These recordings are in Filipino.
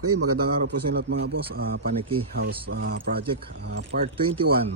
Okay, magandang araw po sa lahat mga boss. Paniki House Project, Part 21.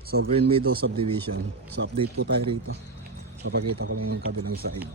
So, Green Meadow Subdivision. So, update po tayo rito. Papakita ko lang yung kabilang side.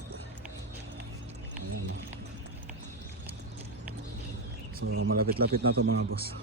Ayan. So, malapit-lapit na to mga boss.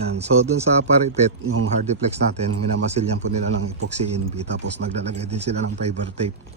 Ayan. So, dun sa parapet, yung hardiplex natin, minamasilyan po nila ng epoxy NB. Tapos, naglalagay din sila ng fiber tape.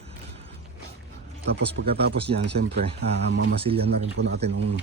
Tapos pagkatapos yan, syempre, mamasilyan na rin po natin yung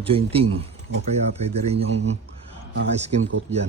jointing. O kaya pwede rin yung skim coat dyan.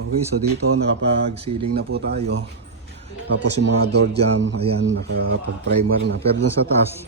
Okay, so dito nakapag-sealing na po tayo. Tapos yung mga door jamb, ayan, nakapag-primer na. Pero dun sa taas,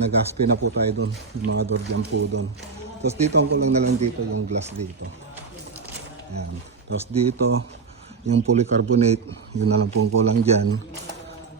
nag-aspe na po tayo dun. Yung mga door jamb po dun. Tapos dito, ang kulang na lang dito yung glass dito. Ayan. Tapos dito, yung polycarbonate, yun na lang po ang kulang dyan.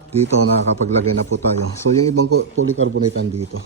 Dito nakakapaglagay na po tayo. So yung ibang polycarbonate dito.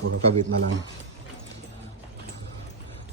Kakabit na lang.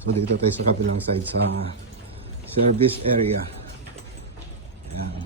So dito tayo sa kabilang side sa service area. Ayan.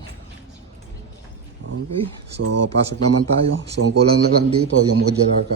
Okay. So pasok naman tayo. So ang kulang na lang dito yung modular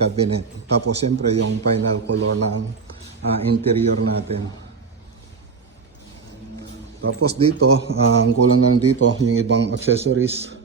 cabinet. Tapos siyempre yung final color ng interior natin. Tapos dito, ang kulang lang dito yung ibang accessories.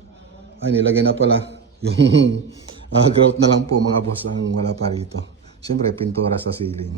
Ay, nilagay na pala yung grout na lang po mga boss ang wala pa rito. Siyempre, pintura sa ceiling.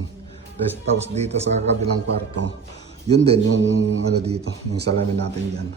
Tapos dito sa kabilang kwarto, yun din yung ano dito, yung salamin natin dyan.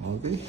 Okay.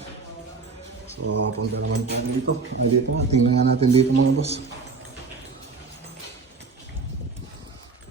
So, punta naman po dito. Dito nga, tingnan nga natin dito mga boss.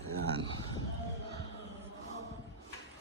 Ayan.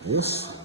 Ayos.